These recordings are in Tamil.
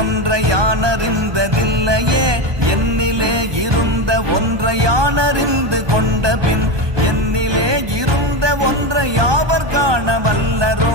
ஒன்றை யானறிந்ததில்லையே என்னிலே இருந்த ஒன்றை யானறிந்து கொண்ட பின் என்னிலே இருந்த ஒன்றை யாவர் காண வல்லரோ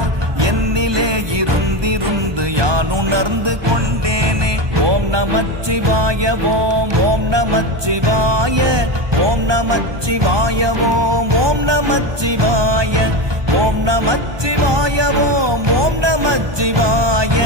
என்னிலே இருந்திருந்து யான் உணர்ந்து கொண்டேனே. ஓம் நமச்சிவாய ஓம் ஓம் நமச்சிவாய ஓம் நமச்சிவாய ஓம் ஓம் நமச்சிவாய ஓம் நமச்சிவாய ஓம் ஓம் நமச்சிவாய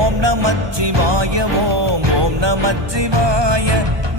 ஓம் நமச்சிவாய ஓம் ஓம் நமச்சிவாய.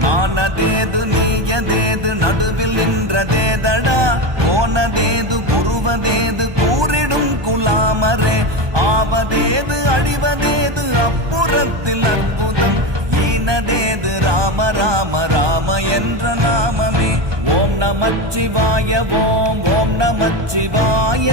நானதேது நீயதேது நடுவில் நின்றதேதடா போனதேது புருவதேது கூறிடும் குலாமரே ஆவதேது அழிவதேது அப்புறத்தில் அற்புதம் ஈனதேது ராம ராம ராம என்ற நாமமே. ஓம் நமச்சிவாய ஓம் ஓம் நமச்சிவாய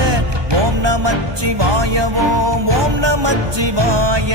ஓம் நமச்சிவாய ஓம் ஓம் நமச்சிவாய.